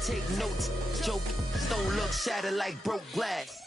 take notes. Joke, stone look shattered like broke glass.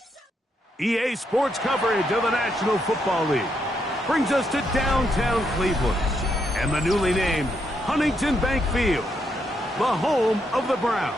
EA Sports coverage of the National Football League brings us to downtown Cleveland and the newly named Huntington Bank Field, the home of the Browns.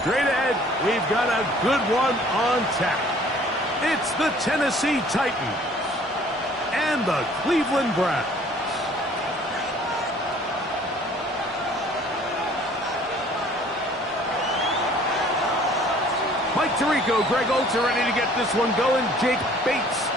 Straight ahead, we've got a good one on tap. It's the Tennessee Titans and the Cleveland Browns. Mike Tirico, Greg Olds are ready to get this one going. Jake Bates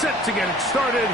set to get it started.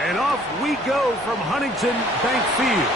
And off we go from Huntington Bank Field.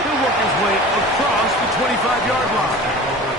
He'll work his way across the 25-yard line.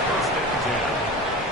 First and 10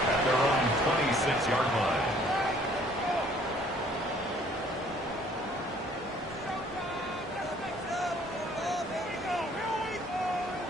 at their own 26-yard line.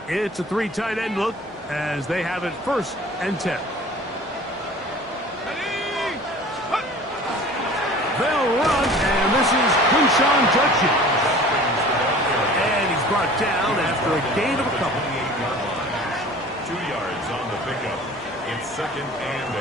It's a three tight end look as they have it first and 10. They'll run, and this is Quinshon Judkins. And he's brought down after a gain of a couple. 2 yards on the pickup. It's second and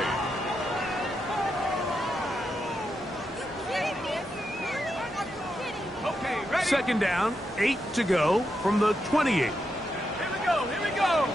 8. Second down, 8 to go from the 28. Here we go.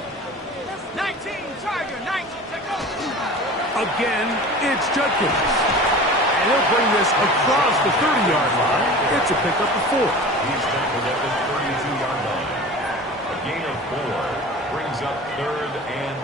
19, Tiger, 19, take over. Again, it's Judkins. And he'll bring this across the 30-yard line. It's a pickup of 4. He's tackled at the 32-yard line. A gain of 4 brings up third and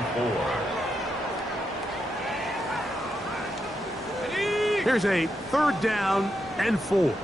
4. Here's a third down and 4.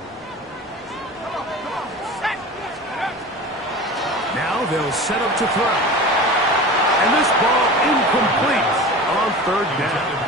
Now they'll set up to throw. And this ball incomplete on third down.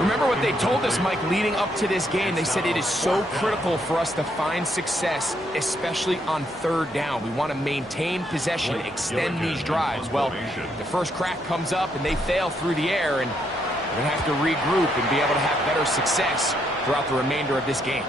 Remember what they told us, Mike, leading up to this game. They said it is so critical for us to find success, especially on third down. We want to maintain possession, extend these drives. Well, the first crack comes up and they fail through the air, and we're going to have to regroup and be able to have better success throughout the remainder of this game.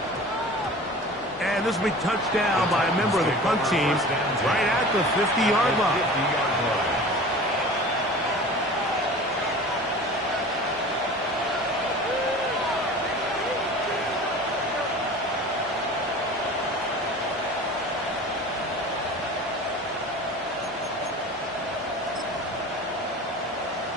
And this will be touched down by a member of the punt team right at the 50-yard line.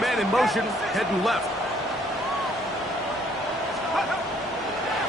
Man in motion, heading left.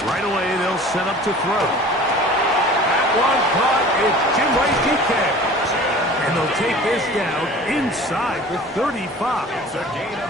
Right away, they'll set up to throw. That one caught, it's Jimway DK. And they'll take this down inside the 35. It's a gain of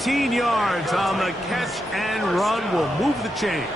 18 yards on the catch and run will move the chains.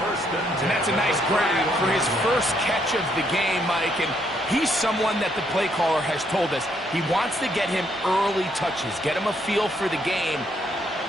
And that's a nice grab for his first catch of the game, Mike. And he's someone that the play caller has told us he wants to get him early touches, get him a feel for the game.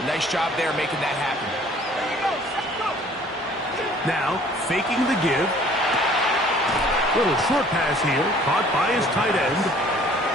Nice job there making that happen. Now, faking the give. Little short pass here, caught by his tight end.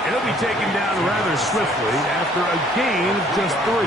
And he'll be taken down rather swiftly after a gain of just 3.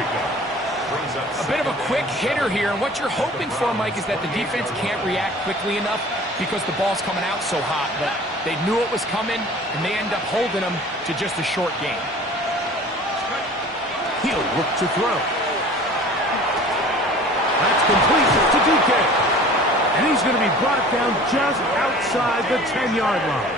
A bit of a quick hitter here, and what you're hoping for, Mike, is that the defense can't react quickly enough because the ball's coming out so hot. But they knew it was coming, and they end up holding them to just a short gain. He'll look to throw. That's complete to DK. And he's going to be brought down just outside the 10-yard line.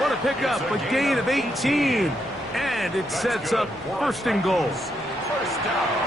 What a pickup, a gain of 18. And it sets up first and goal.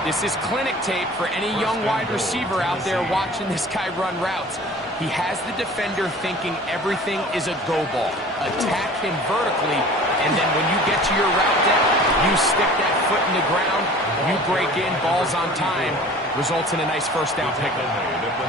This is clinic tape for any young wide receiver out there watching this guy run routes. He has the defender thinking everything is a go ball. Attack him vertically, and then when you get to your route depth, you stick that foot in the ground, you break in, balls on time, results in a nice first down pickup.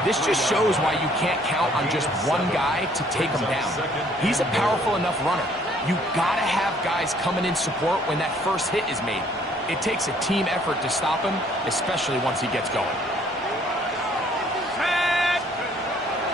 This just shows why you can't count on just one guy to take him down. He's a powerful enough runner. You gotta have guys coming in support when that first hit is made. It takes a team effort to stop him, especially once he gets going.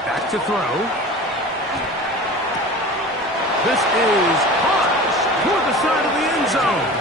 Back to throw. This is caught toward the side of the end zone.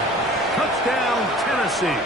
Touchdown, Tennessee.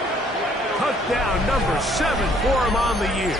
down, number 7 for him on the year.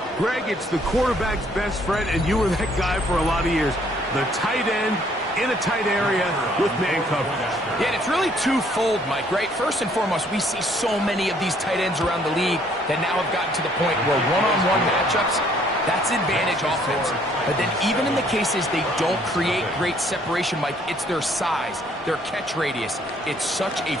Greg, it's the quarterback's best friend, and you were that guy for a lot of years. The tight end in a tight area with man coverage. Yeah, and it's really twofold, Mike, right? First and foremost, we see so many of these tight ends around the league that now have gotten to the point where one-on-one matchups, that's advantage offense. But then even in the cases they don't create great separation, Mike, it's their size, their catch radius. It's such a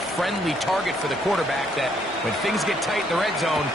friendly target for the quarterback that when things get tight in the red zone,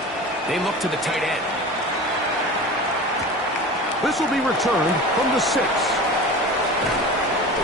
they look to the tight end. This will be returned from the 6.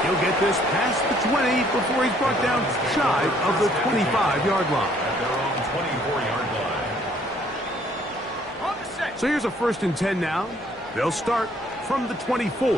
He'll get this past the 20 before he's brought down shy of the 25-yard line. At their own 24-yard line. On the 6. So here's a 1st and 10 now. They'll start from the 24.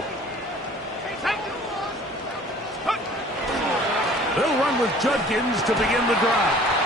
They'll run with Judkins to begin the drive.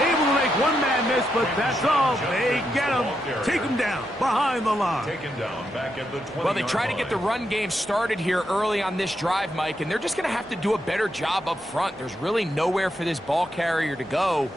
Able to make one man miss, but that's all. They get him. Take him down behind the line. Taken down back at the 20-yard line. Well, they try to get the run game started here early on this drive, Mike, and they're just going to have to do a better job up front. There's really nowhere for this ball carrier to go.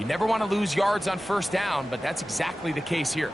You never want to lose yards on 1st down, but that's exactly the case here.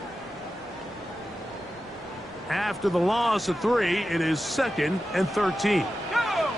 After the loss of 3, it is 2nd and 13. Go!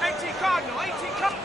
18 Cardinal, 18 Cardinal.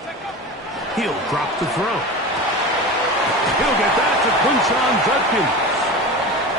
He'll drop the throw. He'll get that to Quinshon Judkins.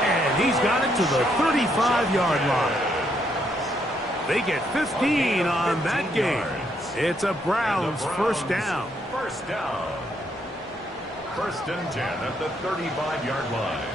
And he's got it to the 35-yard line. They get 15 on that game. It's a Browns 1st down. 1st down. 1st and 10 at the 35-yard line.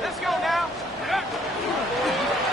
Let's go now.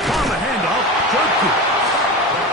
On the handoff, Judkins.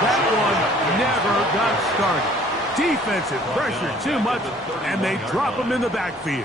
That one never got started. Defensive pressure too much, and they drop him in the backfield.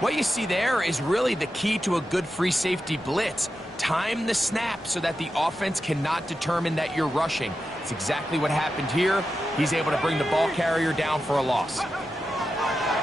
What you see there is really the key to a good free safety blitz. Time the snap so that the offense cannot determine that you're rushing. It's exactly what happened here. He's able to bring the ball carrier down for a loss.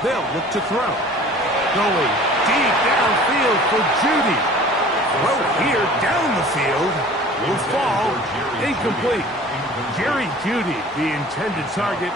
They'll look to throw. Going deep downfield for Judy. Throw here down the field will fall incomplete. Jerry Judy, the intended target.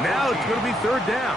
Now it's going to be 3rd down.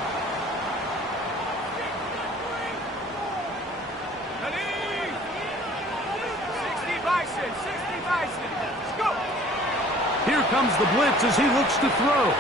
Here comes the blitz as he looks to throw.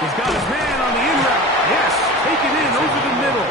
He's got his man on the in route. Yes, taken in over the middle.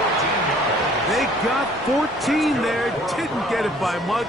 They got 14 there. Didn't get it by much,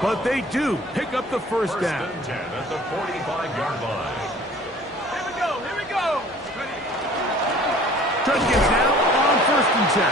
but they do pick up the 1st down. 1st and 10 at the 45-yard line. Here we go, here we go. Judkins now on 1st and 10.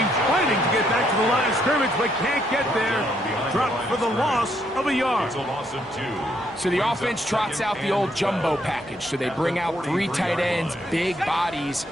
He's fighting to get back to the line of scrimmage, but can't get there. Dropped for the loss of a yard. It's a loss of 2. So the offense trots out the old jumbo package. So they bring out 3 tight ends, big bodies.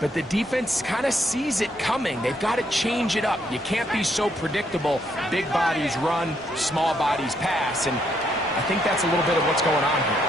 But the defense kind of sees it coming. They've got to change it up. You can't be so predictable. Big bodies run, small bodies pass. And I think that's a little bit of what's going on here.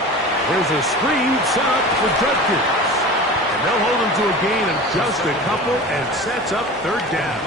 There's a screen set up for Judkins. And they'll hold him to a gain of just a couple and sets up 3rd down.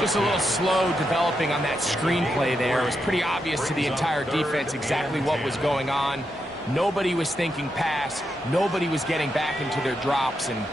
Just a little slow developing on that screenplay there. It was pretty obvious to the entire defense exactly what was going on. Nobody was thinking pass. Nobody was getting back into their drops, and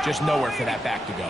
just nowhere for that back to go.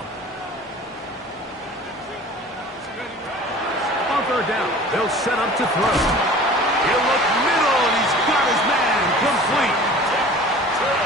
On 3rd down, they'll set up to throw. He'll look middle, and he's got his man complete.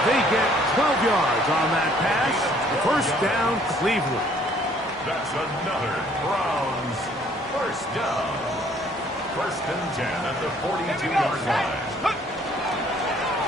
They get 12 yards on that pass. 1st down, Cleveland. That's another Browns 1st down. 1st and 10 at the 42-yard line.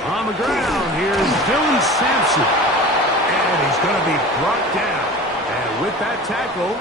On the ground, here's Dylan Sampson. And he's going to be brought down. And with that tackle,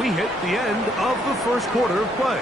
we hit the end of the 1st quarter of play.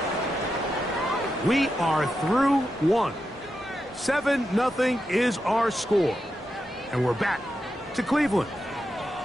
We are through 1. 7-0 is our score. And we're back to Cleveland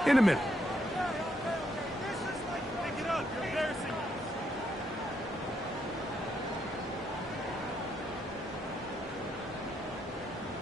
in a minute.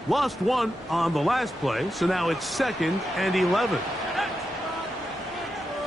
Lost 1 on the last play, so now it's 2nd and 11.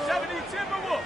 70 Timberwolves.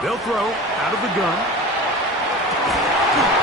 They'll throw out of the gun.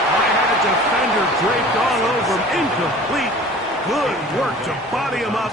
I had a defender draped all over him. Incomplete. Good work to body him up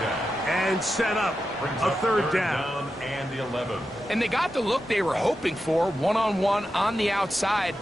and set up a third down. And 11. And they got the look they were hoping for, one-on-one on the outside.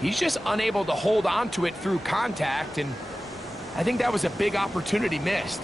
He's just unable to hold on to it through contact, and I think that was a big opportunity missed.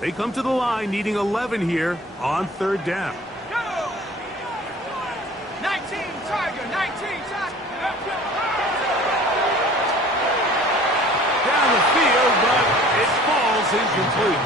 They come to the line needing 11 here on third down. Go! 19, Tiger, 19, Tiger. Down the field, but it falls incomplete.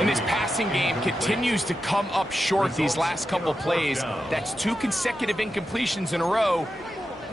And this passing game continues to come up short these last couple plays. That's 2 consecutive incompletions in a row.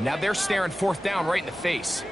Now they're staring fourth down right in the face.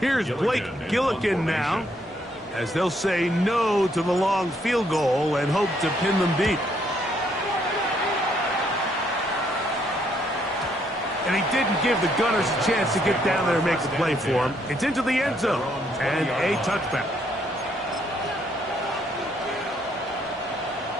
Here's Blake Gillikin now, as they'll say no to the long field goal and hope to pin them deep. And he didn't give the Gunners a chance to get down there and make the play for him. It's into the end zone and a touchback.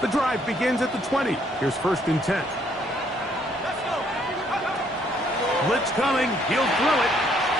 The drive begins at the 20. Here's 1st and 10. Blitz coming. He'll throw it.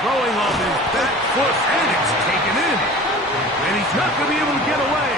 Throwing on his back foot, and it's taken in. And he's not going to be able to get away.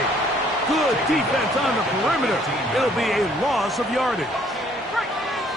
Good defense on the perimeter. It'll be a loss of yardage.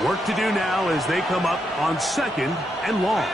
Work to do now as they come up on 2nd and long.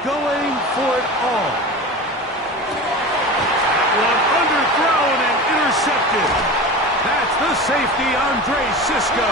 Going for it all. That one underthrown and intercepted. That's the safety, Andre Cisco.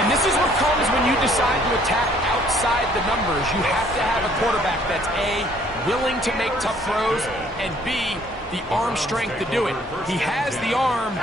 And this is what comes when you decide to attack outside the numbers. You have to have a quarterback that's A, willing to make tough throws, and B, the arm strength to do it. He has the arm.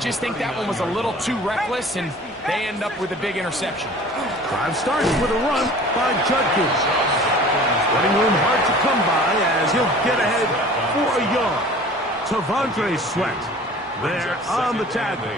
Just think that one was a little too reckless, and they end up with a big interception. Drive starts with a run by Judkins. Running room hard to come by as he'll get ahead for a yard. T'Vondre Sweat there on the tackle.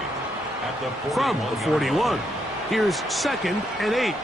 From the 41. Here's 2nd and 8.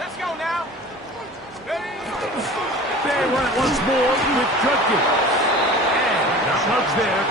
Let's go now. They run it once more with Judkins. Not much there.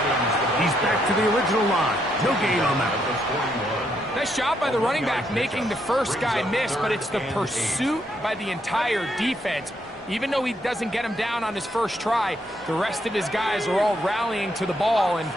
He's back to the original line. No gain on that. Nice job by the running back making the first guy miss, but it's the pursuit by the entire defense. Even though he doesn't get him down on his first try, the rest of his guys are all rallying to the ball, and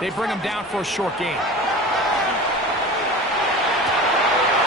they bring him down for a short gain.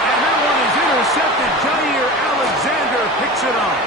And that one is intercepted. Jair Alexander picks it up.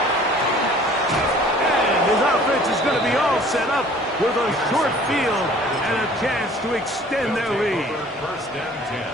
And his offense is going to be all set up with a short field and a chance to extend their lead.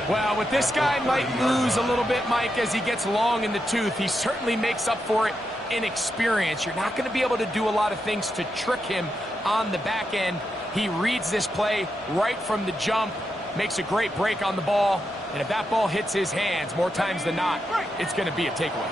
Well, what this guy might lose a little bit, Mike, as he gets long in the tooth, he certainly makes up for it in experience. You're not going to be able to do a lot of things to trick him on the back end. He reads this play right from the jump, makes a great break on the ball, and if that ball hits his hands more times than not, it's going to be a takeaway.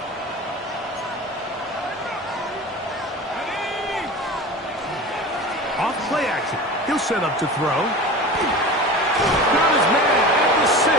Off play action. He'll set up to throw. Got his man at the 6.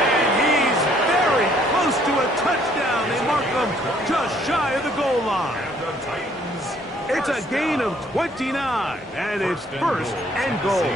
And he's very close to a touchdown. They mark him just shy of the goal line. It's a gain of 29, and it's 1st and goal.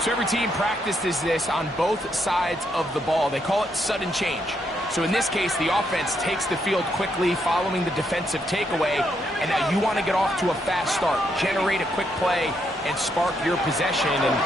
So every team practices this on both sides of the ball. They call it sudden change. So in this case, the offense takes the field quickly following the defensive takeaway, and now you want to get off to a fast start, generate a quick play, and spark your possession, and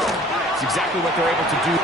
it's exactly what they're able to do.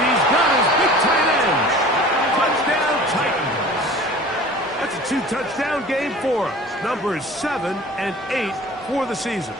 He's got his big tight end. Touchdown Titans. That's a 2-touchdown game for us. Numbers 7 and 8 for the season.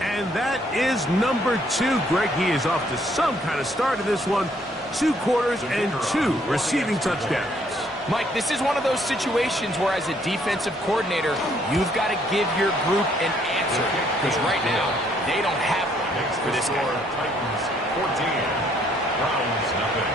And that is number 2. Greg, he is off to some kind of start in this one. 2 quarters and 2 receiving touchdowns. Mike, this is one of those situations where as a defensive coordinator, you've got to give your group an answer. Because right now, they don't have one for this guy. Titans 14, Browns nothing.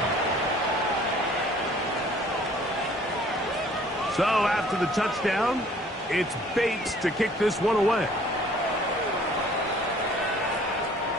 So after the touchdown, it's Bates to kick this one away.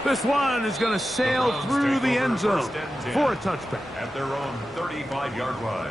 This one is going to sail through the end zone for a touchback. At their own 35-yard line.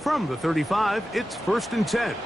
From the 35, it's 1st and 10.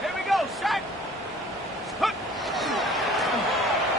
Here we go, shot.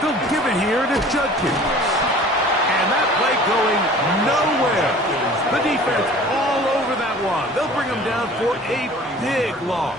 They'll give it here to Judkins. And that play going nowhere. The defense all over that one. They'll bring them down for a big loss.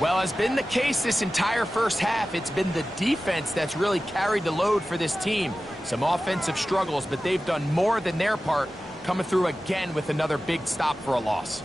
Well, as been the case this entire first half, it's been the defense that's really carried the load for this team. Some offensive struggles, but they've done more than their part, coming through again with another big stop for a loss.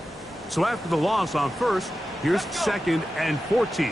So after the loss on 1st, here's 2nd and 14.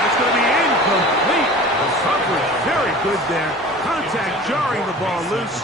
That's going to be incomplete. The coverage very good there. Contact jarring the ball loose,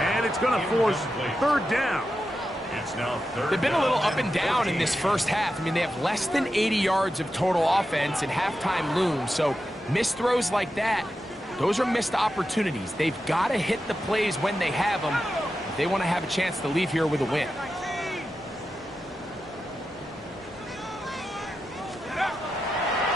and it's going to force 3rd down. It's now 3rd. They've been a little up and down in this first half. I mean, they have less than 80 yards of total offense, and halftime looms. So missed throws like that, those are missed opportunities. They've got to hit the plays when they have them if they want to have a chance to leave here with a win.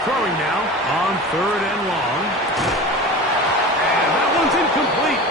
Throwing now on 3rd and long. And that one's incomplete.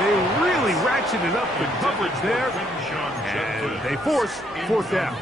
They really ratcheted up the coverage there. And they force 4th down.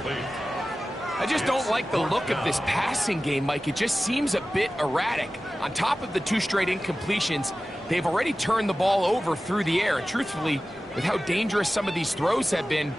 I just don't like the look of this passing game, Mike. It just seems a bit erratic. On top of the 2 straight incompletions, they've already turned the ball over through the air. And truthfully, with how dangerous some of these throws have been,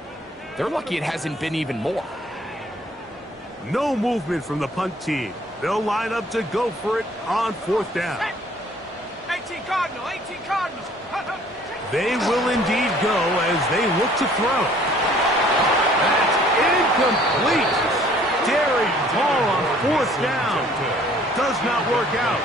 they're lucky it hasn't been even more. No movement from the punt team. They'll line up to go for it on 4th down. 18 Cardinal, 18 Cardinals. They will indeed go as they look to throw. That's incomplete. Daring ball on 4th down. Does not work out.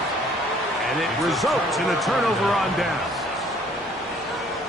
And it results in a turnover on down.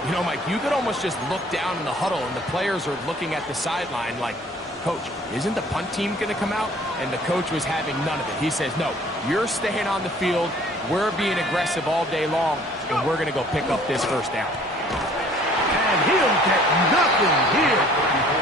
You know, Mike, you could almost just look down in the huddle and the players are looking at the sideline like, Coach, isn't the punt team going to come out? And the coach was having none of it. He says, no, you're staying on the field. We're being aggressive all day long, and we're going to go pick up this 1st down. And he'll get nothing here.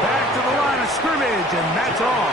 Back to the line of scrimmage, and that's all.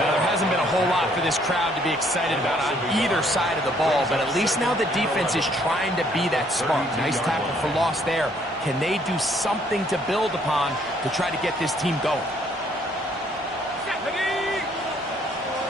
Well, there hasn't been a whole lot for this crowd to be excited about on either side of the ball, but at least now the defense is trying to be that spark. Nice tackle for loss there. Can they do something to build upon to try to get this team going?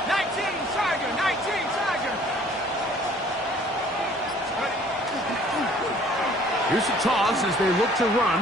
19 Tiger, 19 Tiger. Here's the toss as they look to run.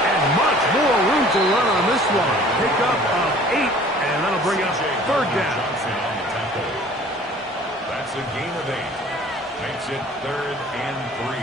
And much more room to run on this one. Pick up of 8, and that'll bring up 3rd down. That's a gain of 8. Makes it 3rd and 3.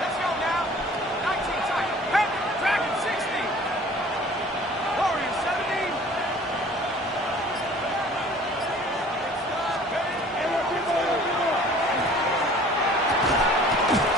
Let's go now. 19 Tiger. Hey, Dragon 60. Warriors 17.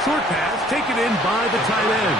Short pass taken in by the tight end.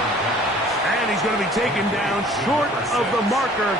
And he's going to be taken down short of the marker.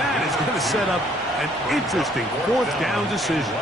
That is going to set up an interesting 4th down decision.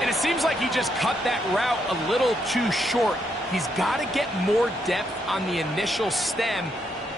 And it seems like he just cut that route a little too short. He's got to get more depth on the initial stem,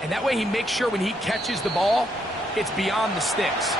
and that way he makes sure when he catches the ball, it's beyond the sticks.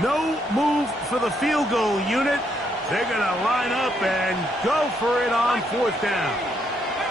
No move for the field goal unit. They're going to line up and go for it on 4th down.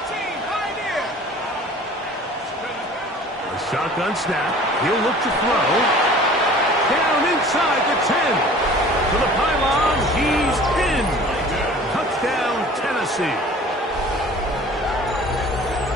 13 Pioneer. A shotgun snap. He'll look to throw. Down inside the 10. To the pylon. He's pinned. Touchdown, Tennessee.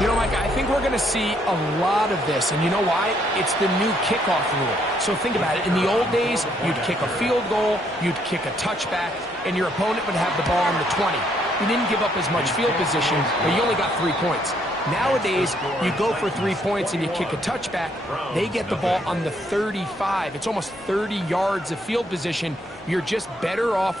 You know, Mike, I think we're going to see a lot of this, and you know why? It's the new kickoff rule. So think about it. In the old days, you'd kick a field goal, you'd kick a touchback, and your opponent would have the ball on the 20. You didn't give up as much field position, but you only got 3 points. Nowadays, you go for 3 points and you kick a touchback. They get the ball on the 35. It's almost 30 yards of field position. You're just better off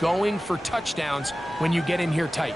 going for touchdowns when you get in here tight.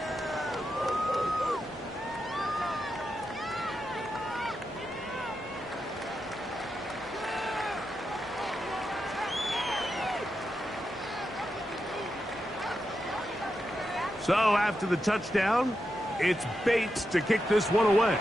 So after the touchdown, it's Bates to kick this one away.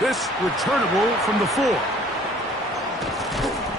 This returnable from the 4.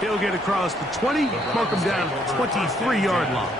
He'll get across the 20, mark him down at the 23-yard line.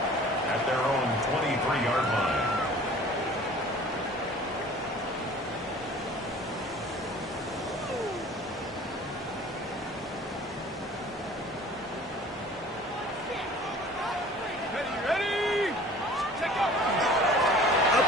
At their own 23-yard line.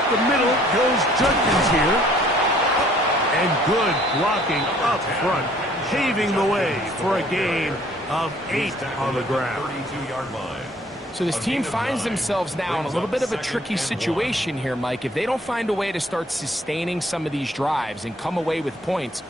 The middle goes Judkins here. And good blocking up front, paving the way for a gain of 8 on the ground. 32-yard line. So this team finds themselves now in a little bit of a tricky situation here, Mike. If they don't find a way to start sustaining some of these drives and come away with points,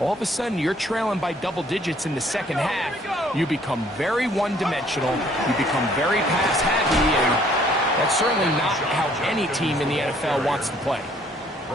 all of a sudden you're trailing by double digits in the second half. You become very one-dimensional. You become very pass-heavy, and that's certainly not how any team in the NFL wants to play.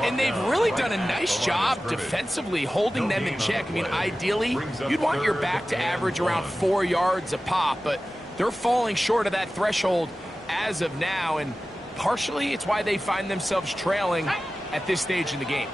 And they've really done a nice job defensively holding them in check. I mean, ideally, you'd want your back to average around 4 yards a pop, but they're falling short of that threshold as of now, and partially it's why they find themselves trailing at this stage in the game.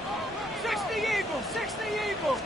60 Eagles, 60 Eagles.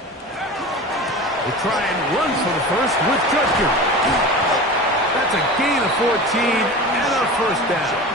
They try and run for the first with Judkins. That's a gain of 14 and a first down.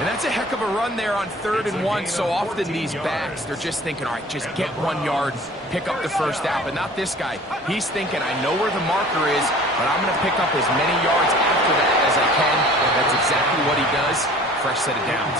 And that's a heck of a run there on 3rd and 1. So often these backs, they're just thinking, all right, just get 1 yard, pick up the first down. But not this guy. He's thinking, I know where the marker is, but I'm going to pick up as many yards after that as I can. That's exactly what he does. Fresh set of downs.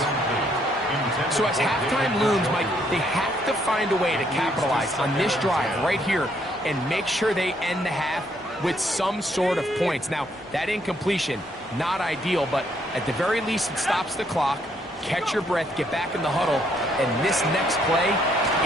So as halftime looms, Mike, they have to find a way to capitalize on this drive right here and make sure they end the half with some sort of points. Now, that incompletion, not ideal, but at the very least, it stops the clock. Catch your breath, get back in the huddle, and this next play,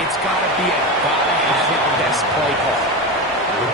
it's got to be a gotta-have-it best play call.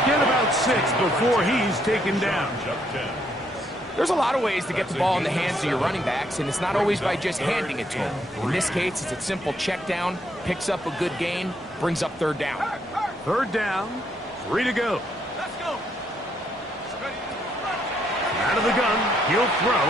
Get about 6 before he's taken down. There's a lot of ways to get the ball in the hands of your running backs, and it's not always by just handing it to them. In this case, it's a simple check down, picks up a good gain, brings up 3rd down. 3rd down, 3 to go. Let's go. Out of the gun, he'll throw.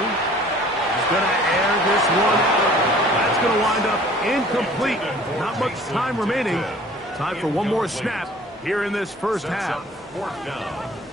He's going to air this one out. That's going to wind up incomplete. Not much time remaining. Time for one more snap here in this first half.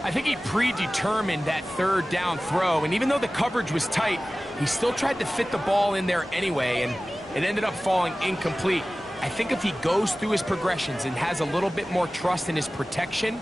I think he predetermined that 3rd down throw, and even though the coverage was tight, he still tried to fit the ball in there anyway, and it ended up falling incomplete. I think if he goes through his progressions and has a little bit more trust in his protection,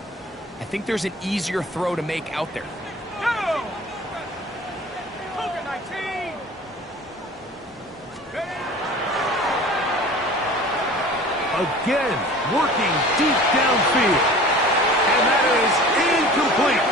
I think there's an easier throw to make out there. Again, working deep downfield. And that is incomplete.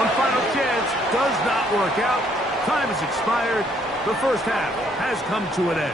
One final chance does not work out. Time has expired. The first half has come to an end.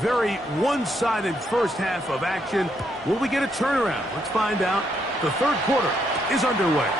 Very one-sided first half of action. Will we get a turnaround? Let's find out. The 3rd quarter is underway.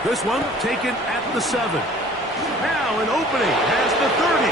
This one taken at the 7. Now an opening past the 30.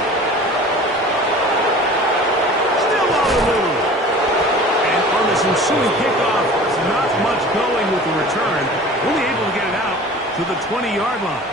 Still on the move. And on this ensuing kickoff, not much going with the return. Only able to get it out to the 20-yard line.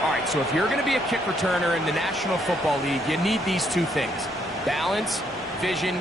All right, so if you're going to be a kick returner in the National Football League, you need these 2 things. Balance, vision,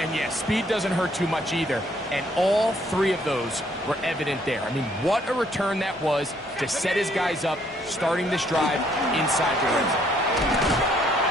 and yes, speed doesn't hurt too much either. And all 3 of those were evident there. I mean, what a return that was to set his guys up, starting this drive inside the red zone.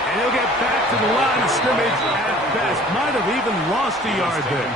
And he'll get back to the line of scrimmage at best. Might have even lost a yard there.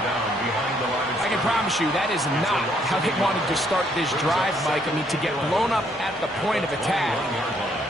I can promise you that is not how they wanted to start this drive, Mike. I mean, to get blown up at the point of attack,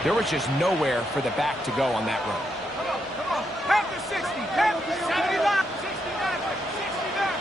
there was just nowhere for the back to go on that run. Come on. Half the 60. Half the 70 lock. 69. 69.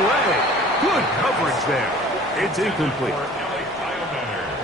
away. Good coverage there. It's incomplete.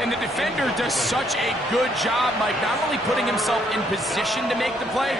And the defender does such a good job, Mike, not only putting himself in position to make the play,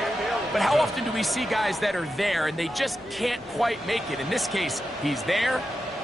but how often do we see guys that are there and they just can't quite make it? In this case, he's there,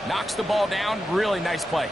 knocks the ball down. Really nice play.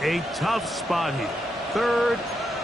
A tough spot here. 3rd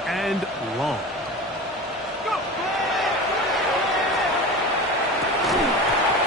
and long.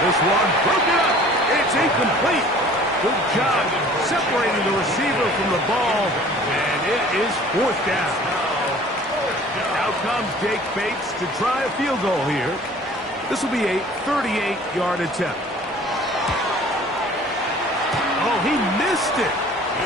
This one broken up. It's incomplete. Good job separating the receiver from the ball, and it is 4th down. Out comes Jake Bates to try a field goal here. This will be a 38-yard attempt. Oh, he missed it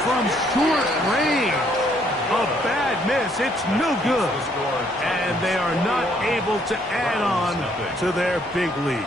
from short range. A bad miss. It's no good. And they are not able to add on to their big lead.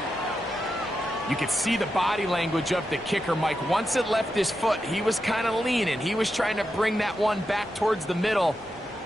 You could see the body language of the kicker, Mike. Once it left his foot, he was kind of leaning. He was trying to bring that one back towards the middle.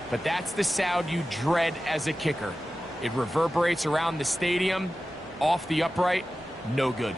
But that's the sound you dread as a kicker. It reverberates around the stadium, off the upright, no good.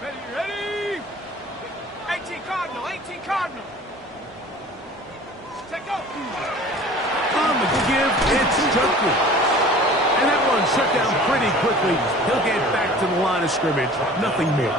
Ready? 18 Cardinal, 18 Cardinal. Take go. On the give, it's Judkins. And that one shut down pretty quickly. He'll get back to the line of scrimmage. Nothing more.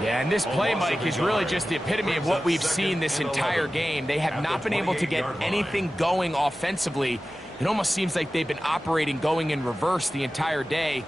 Yeah, and this play, Mike, is really just the epitome of what we've seen this entire game. They have not been able to get anything going offensively. It almost seems like they've been operating going in reverse the entire day.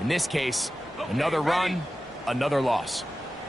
In this case, another run, another loss.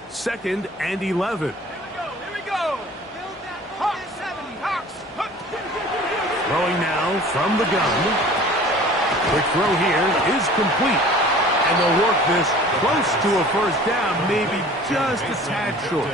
2nd and 11. Here we go. Hawks, 70, Hawks. Throwing now from the gun. Quick throw here is complete. And they'll work this close to a 1st down, maybe just a tad short.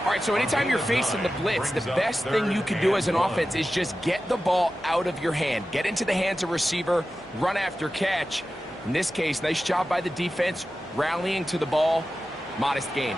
All right, so anytime you're facing the blitz, the best thing you can do as an offense is just get the ball out of your hand. Get into the hands of receiver, run after catch. In this case, nice job by the defense, rallying to the ball. Modest gain.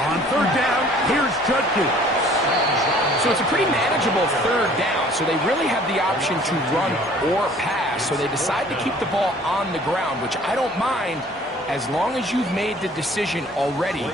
On 3rd down, here's Judkins. So it's a pretty manageable 3rd down, so they really have the option to run or pass. So they decide to keep the ball on the ground, which I don't mind as long as you've made the decision already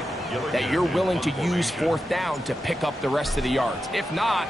that you're willing to use 4th down to pick up the rest of the yards. If not,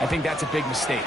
I think that's a big mistake.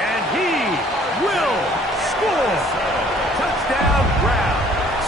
And he will score. Touchdown, Browns.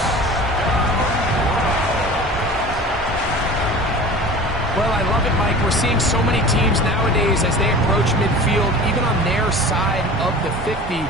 Well, I love it, Mike. We're seeing so many teams nowadays as they approach midfield, even on their side of the 50,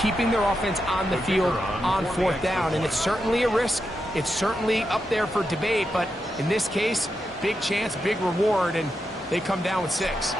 keeping their offense on the field on 4th down. And it's certainly a risk. It's certainly up there for debate. But in this case, big chance, big reward, and they come down with 6.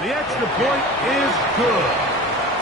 The extra point is good.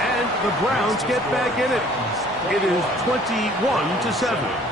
And the Browns get back in it. It is 21-7.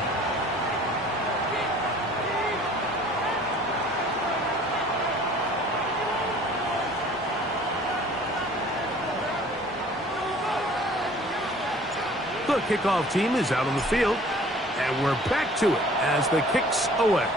The kickoff team is out on the field, and we're back to it as the kick's away.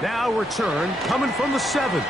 Now return coming from the 7.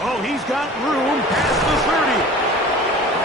Oh, he's got room past the 30.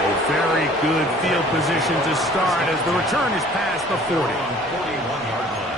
Oh, very good field position to start as the return is past the 40. 41-yard line.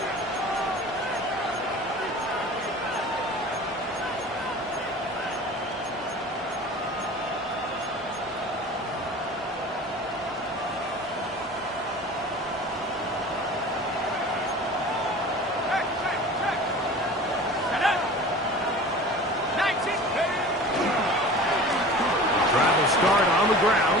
Start on the ground.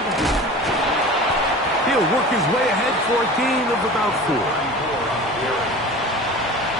He'll work his way ahead for a gain of about 4.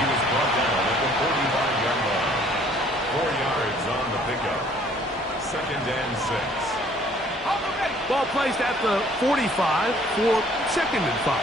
He was brought down at the 45-yard line. 4 yards on the pickup. 2nd and 6. Ball placed at the 45 for 2nd and 5.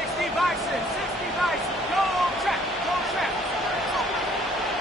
60 Bison, 60 Bison. Go track, go track.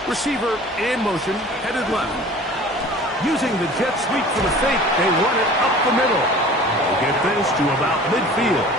Receiver in motion, headed left. Using the jet sweep for the fake, they run it up the middle. They'll get this to about midfield.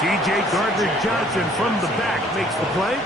C.J. Gardner-Johnson from the back makes the play.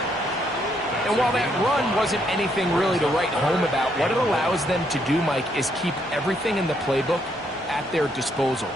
And while that run wasn't anything really to write home about, what it allows them to do, Mike, is keep everything in the playbook at their disposal.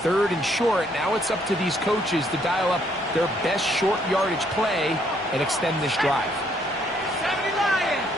Third and short, now it's up to these coaches to dial up their best short yardage play and extend this drive. 70 Lions!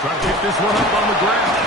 Trying to get this one up on the ground.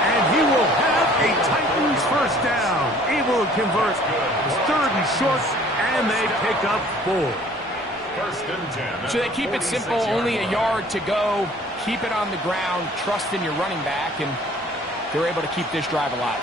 And he will have a Titans first down. Able to convert. It's third and short, and they pick up 4. First and 10. So they keep it simple, only a yard to go. Keep it on the ground, trust in your running back, and they're able to keep this drive alive.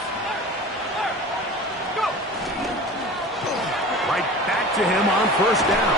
Right back to him on first down.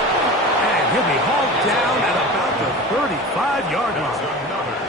And he'll be hauled down at about the 35-yard line.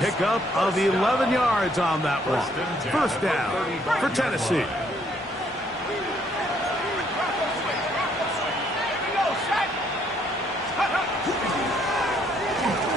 Pickup of 11 yards on that one. First down for Tennessee.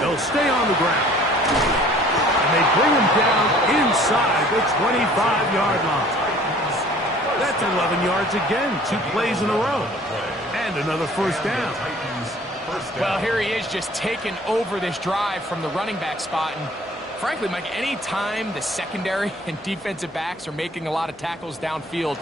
They'll stay on the ground. And they bring him down inside the 25-yard line. That's 11 yards again, 2 plays in a row. And another first down. Well, here he is just taking over this drive from the running back spot. And frankly, Mike, any time the secondary and defensive backs are making a lot of tackles downfield,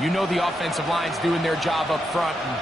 you know the offensive line's doing their job up front, and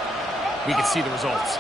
we can see the results.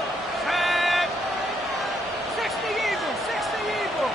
60 Eagles, 60 Eagles!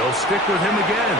They'll stick with him again.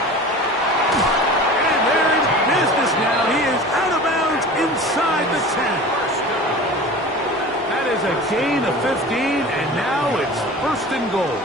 And they're in business now. He is out of bounds inside the 10. That is a gain of 15, and now it's first and goal.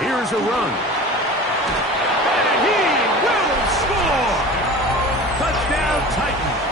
Here's a run. And he will score! Touchdown, Titans.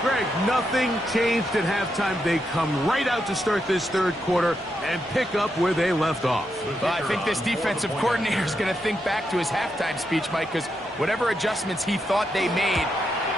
Greg, nothing changed at halftime. They come right out to start this third quarter and pick up where they left off. Well, I think this defensive coordinator is going to think back to his halftime speech, Mike, because whatever adjustments he thought they made,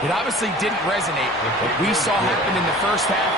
it obviously didn't resonate. What we saw happen in the first half,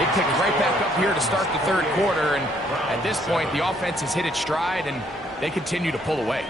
they picked right back up here to start the third quarter, and at this point, the offense has hit its stride, and they continue to pull away.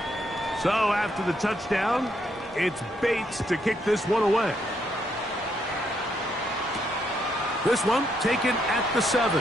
So after the touchdown, it's Bates to kick this one away. This one taken at the 7.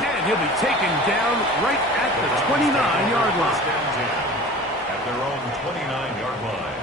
And he'll be taken down right at the 29-yard line. At their own 29-yard line.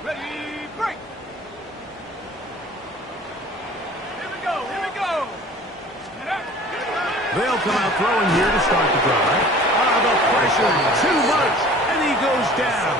Ready, break! Here we go, here we go! They'll come out throwing here to start the drive. The pressure, too much, and he goes down.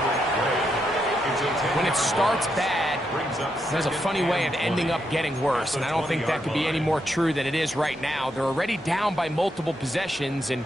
When it starts bad, there's a funny way of ending up getting worse, and I don't think that could be any more true than it is right now. They're already down by multiple possessions, and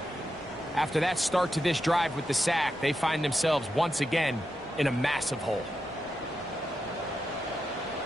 after that start to this drive with the sack, they find themselves once again in a massive hole.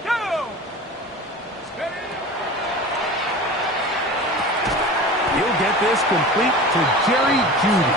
Go! He'll get this complete to Jerry Jeudy.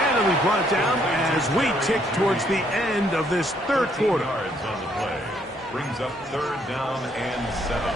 And it'll be brought down as we tick towards the end of this third quarter. Yards on the play. Brings up third down and 7.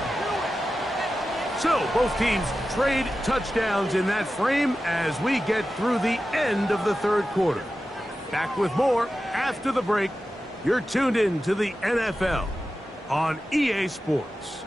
So both teams trade touchdowns in that frame as we get through the end of the third quarter. Back with more after the break. You're tuned in to the NFL on EA Sports.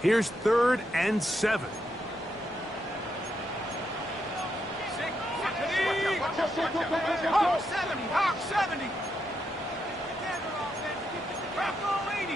Here's third and 7. Hawk 70, Hawk 70. Bravo 80.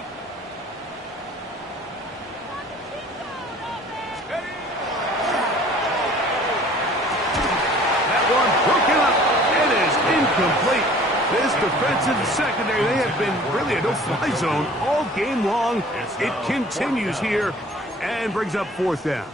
That one broken up. It is incomplete. This defensive secondary, they have been really a no-fly zone all game long. It continues here and brings up fourth down.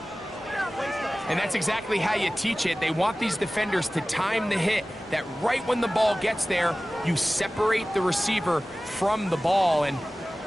And that's exactly how you teach it. They want these defenders to time the hit, that right when the ball gets there, you separate the receiver from the ball. And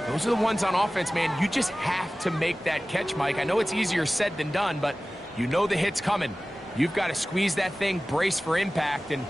those are the ones on offense, man. You just have to make that catch, Mike. I know it's easier said than done, but you know the hit's coming. You've got to squeeze that thing, brace for impact, and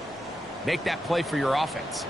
make that play for your offense.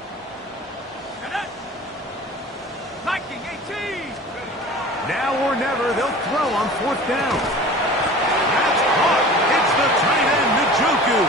19, 18. Now or never, they'll throw on 4th down. That's caught. It's the tight end, Njoku.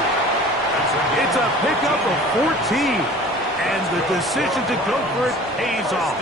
It's a pickup of 14. And the decision to go for it pays off.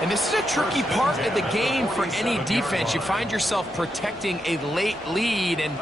And this is a tricky part of the game for any defense. You find yourself protecting a late lead, and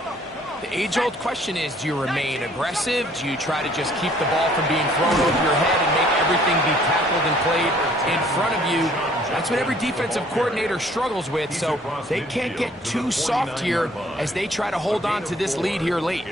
the age-old question is, do you remain aggressive? Do you try to just keep the ball from being thrown over your head and make everything be tackled and played in front of you? That's what every defensive coordinator struggles with, so they can't get too soft here as they try to hold on to this lead here late.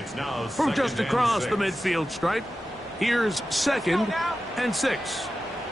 From just across the midfield stripe, here's 2nd and 6.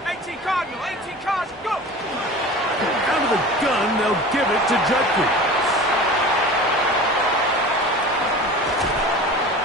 18 Cardinal, 18 Cardinal, go! Out of the gun, they'll give it to Judkins.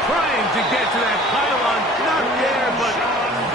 Trying to get to that pylon, not there, but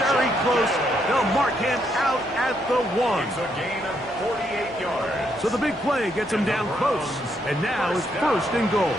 very close. They'll mark him out at the 1. It's a gain of 48 yards. So the big play gets him down close, and now it's 1st and goal.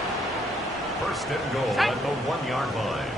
1st and goal at the 1-yard line.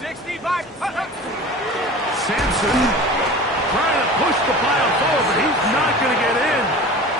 65. Sampson trying to push the pile forward, but he's not going to get in.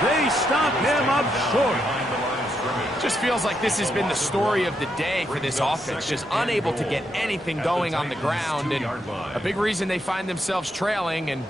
They stop him up short. Behind the line of scrimmage. Just feels like this has been the story of the day for this offense, just unable to get anything going on the ground, and a big reason they find themselves trailing and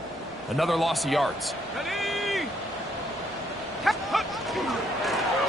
another loss of yards. Ready?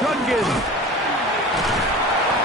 Judkins.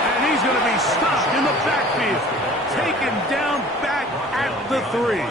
And he's going to be stopped in the backfield. Taken down back at the 3. A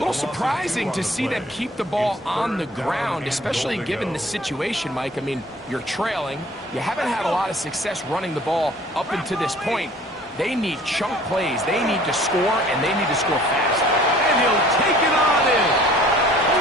little surprising to see them keep the ball on the ground, especially given the situation, Mike. I mean, you're trailing. You haven't had a lot of success running the ball up until this point. They need chunk plays. They need to score, and they need to score fast. And he'll take it on in.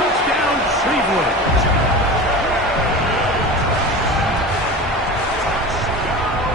Touchdown, Cleveland.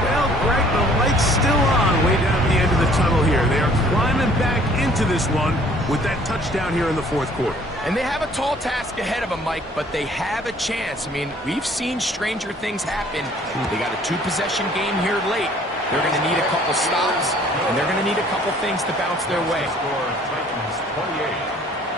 Well, Greg, the light's still on way down the end of the tunnel here. They are climbing back into this one with that touchdown here in the 4th quarter. And they have a tall task ahead of them, Mike, but they have a chance. I mean, we've seen stranger things happen. They got a 2-possession game here late. They're going to need a couple stops, and they're going to need a couple things to bounce their way. Score Titans 28,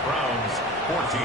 Browns 14.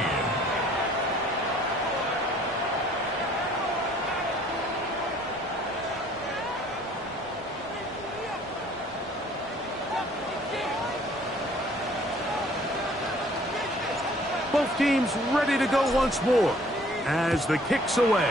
Both teams ready to go once more as the kick's away.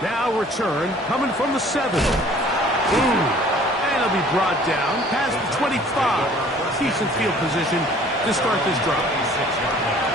Now return coming from the 7. And it'll be brought down past the 25. Decent field position to start this drive. 26-yard line.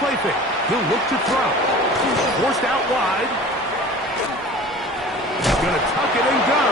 Play fake. He'll look to throw. Forced out wide. He's going to tuck it and go.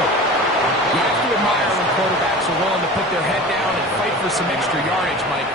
You have to admire when quarterbacks are willing to put their head down and fight for some extra yardage, Mike.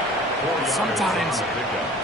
Sometimes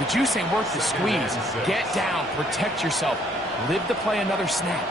the juice ain't worth the squeeze. Get down, protect yourself, live to play another snap.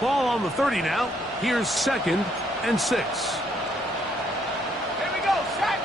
Ball on the 30 now. Here's 2nd and 6. Here we go, set.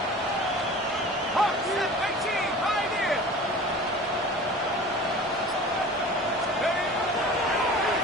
Hawk, set, 18, right in.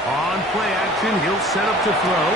On play action, he'll set up to throw.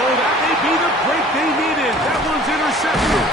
Oh, that may be the break they needed. That one's intercepted.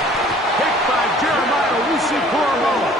Picked by Jeremiah Owusu-Koramoah.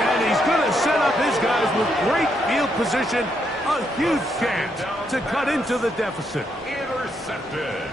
And he's going to set up his guys with great field position. A huge chance to cut into the deficit. Intercepted.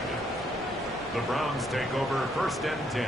The Browns take over 1st and 10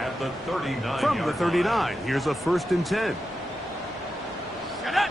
at the 39. From the 39, here's a 1st and 10. Set it.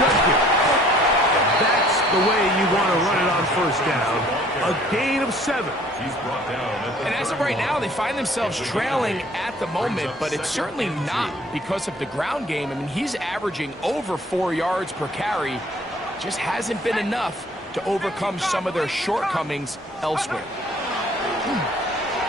misjudged it. That's the way you want to run it on first down. A gain of 7. He's brought down at the And as of right now, they find themselves trailing at the moment, but it's certainly not because of the ground game. I mean, he's averaging over 4 yards per carry. Just hasn't been enough to overcome some of their shortcomings elsewhere.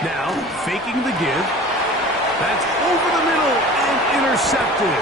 Now, faking the give. That's over the middle and intercepted.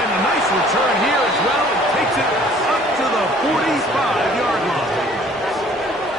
And a nice return here as well. It takes it up to the 45-yard line.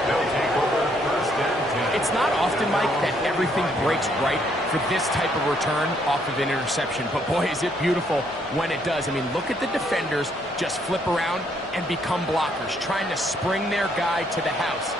They'll take over first and 10. It's not often, Mike, that everything breaks right for this type of return off of an interception. But boy, is it beautiful when it does. I mean, look at the defenders just flip around and become blockers, trying to spring their guy to the house.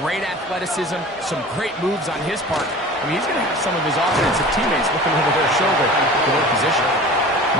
Great athleticism, some great moves on his part. I mean, he's going to have some of his offensive teammates looking over their shoulder for their position.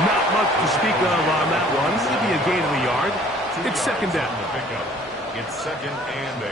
Not much to speak of on that one. Maybe a gain of a yard. It's second down. The pickup. It's second and 8.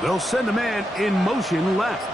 They'll send a man in motion left.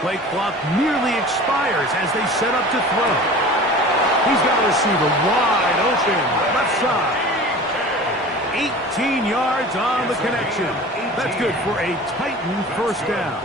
Play clock nearly expires as they set up to throw. He's got a receiver wide open, left side. 18 yards on the connection. That's good for a Titan first down.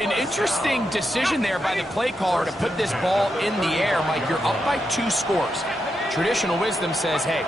An interesting decision there by the play caller to put this ball in the air. Mike, you're up by 2 scores. Traditional wisdom says, hey,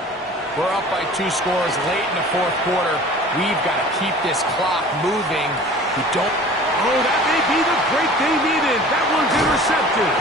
we're up by 2 scores late in the fourth quarter. We've got to keep this clock moving. We don't... Oh, that may be the break they needed. That one's intercepted.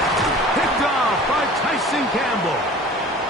Picked off by Tyson Campbell.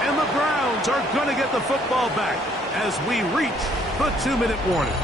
And the Browns are going to get the football back as we reach the 2-minute warning.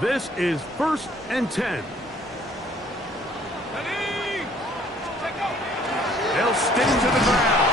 This is first and 10. They'll stick to the ground.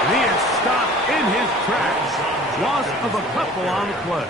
And he is stopped in his tracks. Loss of a couple on the play.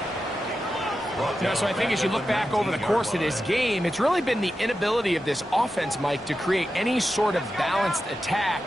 So I think as you look back over the course of this game, it's really been the inability of this offense, Mike, to create any sort of balanced attack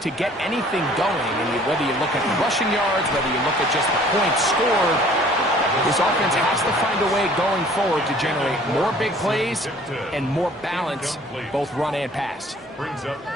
to get anything going. And whether you look at the rushing yards, whether you look at just the points scored, this offense has to find a way going forward to generate more big plays and more balance, both run and pass.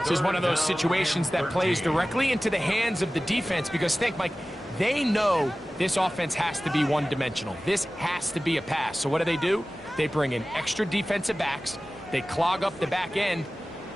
This is one of those situations that plays directly into the hands of the defense because, think, Mike, they know this offense has to be one-dimensional. This has to be a pass. So what do? They bring in extra defensive backs. They clog up the back end.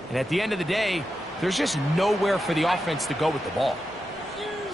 And at the end of the day, there's just nowhere for the offense to go with the ball.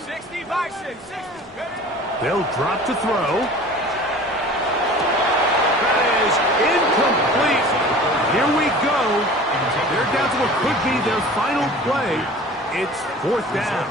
60 by 6. 60. They'll drop to throw. That is incomplete. Here we go. They're down to what could be their final play. It's fourth down.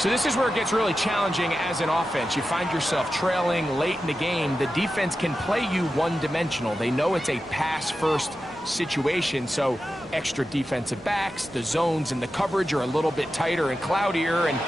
So this is where it gets really challenging as an offense. You find yourself trailing late in the game. The defense can play you one-dimensional. They know it's a pass-first situation, so extra defensive backs, the zones and the coverage are a little bit tighter and cloudier, and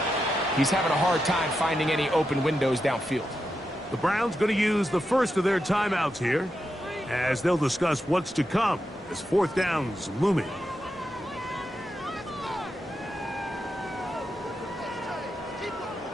he's having a hard time finding any open windows downfield. The Browns going to use the first of their timeouts here as they'll discuss what's to come as fourth down's looming.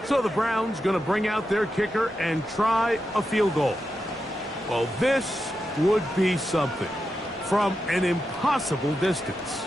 So the Browns going to bring out their kicker and try a field goal. Well, this would be something from an impossible distance.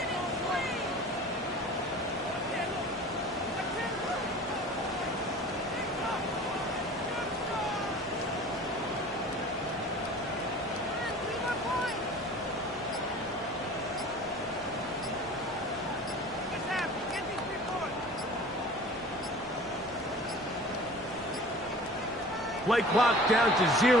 Play clock down to 0.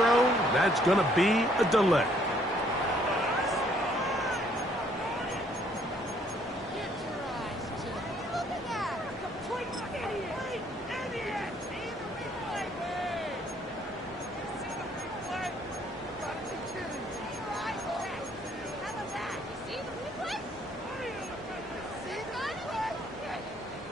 That's going to be a delay.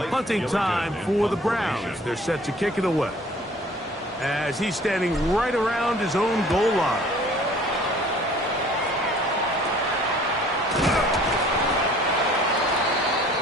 Blake Punting Gilligan time in for the punt Browns. formation. They're set to kick it away, as he's standing right around his own goal line.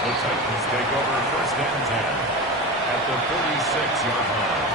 The Titans take over first and 10 at the 36-yard line.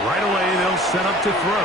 Right away, they'll set up to throw.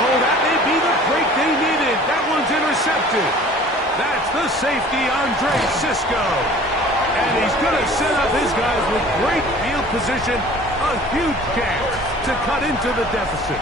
Oh, that may be the break they needed. That one's intercepted. That's the safety, Andre Cisco. And he's going to set up his guys with great field position. A huge chance to cut into the deficit.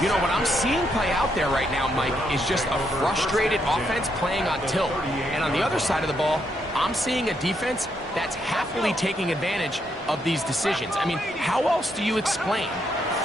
You know, what I'm seeing play out there right now, Mike, is just a frustrated offense playing on tilt. And on the other side of the ball, I'm seeing a defense that's happily taking advantage of these decisions. I mean, how else do you explain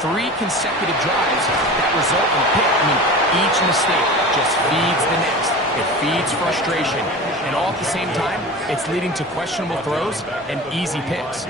3 consecutive drives that result in a pick? I mean, each mistake just feeds the next. It feeds frustration. And all at the same time, it's leading to questionable throws and easy picks.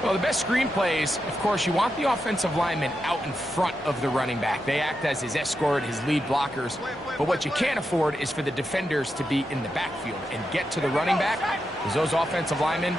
Well, the best screenplays, of course, you want the offensive lineman out in front of the running back. They act as his escort, his lead blockers. But what you can't afford is for the defenders to be in the backfield and get to the running back, because those offensive linemen,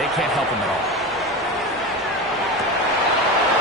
they can't help him at all.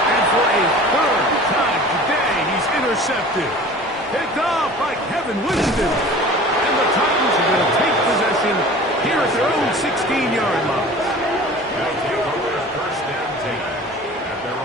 And for a third time today, he's intercepted. Picked off by Kevin Winston. And the Titans are going to take possession here at their own 16-yard line.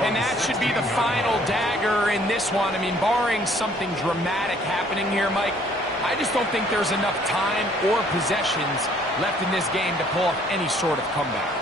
And that should be the final dagger in this one. I mean, barring something dramatic happening here, Mike, I just don't think there's enough time or possessions left in this game to pull off any sort of comeback.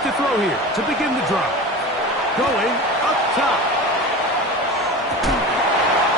To throw here to begin the drive. Going up top.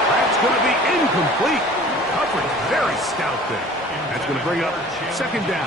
That's going to be incomplete. Coverage very stout there. That's going to bring up second down.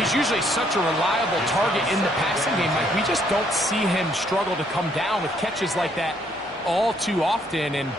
He's usually such a reliable target in the passing game. Like, we just don't see him struggle to come down with catches like that all too often. And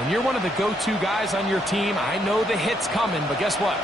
when you're one of the go-to guys on your team, I know the hit's coming, but guess what?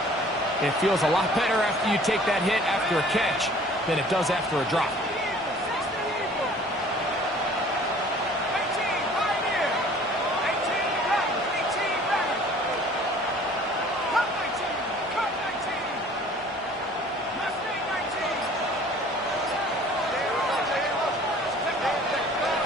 It feels a lot better after you take that hit after a catch than it does after a drop.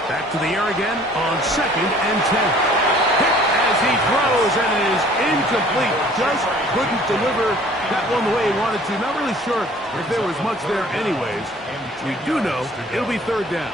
Back to the air again on 2nd and 10. Hit as he throws, and it is incomplete. Just couldn't deliver that one the way he wanted to. Not really sure if there was much there anyways. We do know it'll be third down.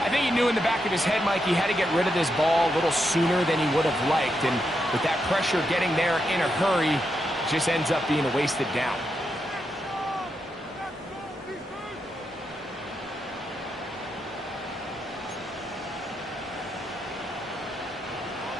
I think he knew in the back of his head, Mike, he had to get rid of this ball a little sooner than he would have liked. And with that pressure getting there in a hurry, it just ends up being a wasted down.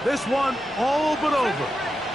This one all but over.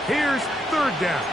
Here's third down.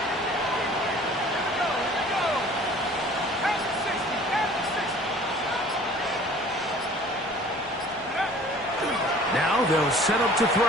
Now they'll set up to throw.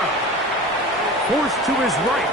Forced to his right.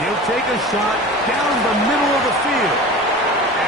He'll take a shot down the middle of the field.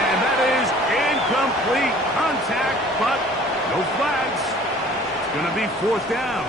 And that is incomplete contact, but no flags. It's going to be fourth down.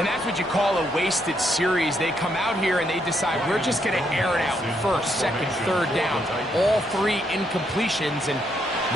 And that's what you call a wasted series. They come out here and they decide we're just going to air it out first, second, third down. All 3 incompletions, and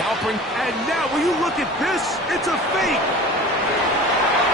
now bring... And now, will you look at this? It's a fake.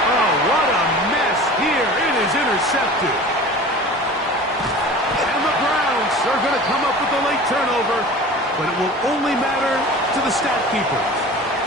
Oh, what a mess here. It is intercepted. And the Browns are going to come up with a late turnover, but it will only matter to the stat keepers.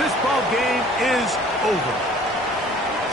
This ball game is over.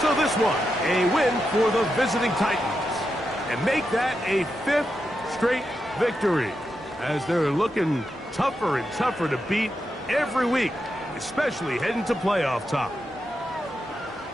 So this one, a win for the visiting Titans. And make that a 5th straight victory, as they're looking tougher and tougher to beat every week, especially heading to playoff time.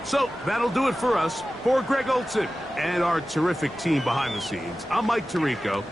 So that'll do it for us. For Greg Olson and our terrific team behind the scenes, I'm Mike Tirico.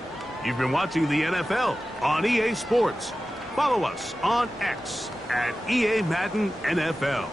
You've been watching the NFL on EA Sports. Follow us on X at EA Madden NFL.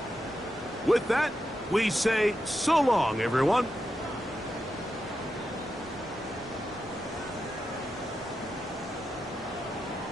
With that, we say so long, everyone.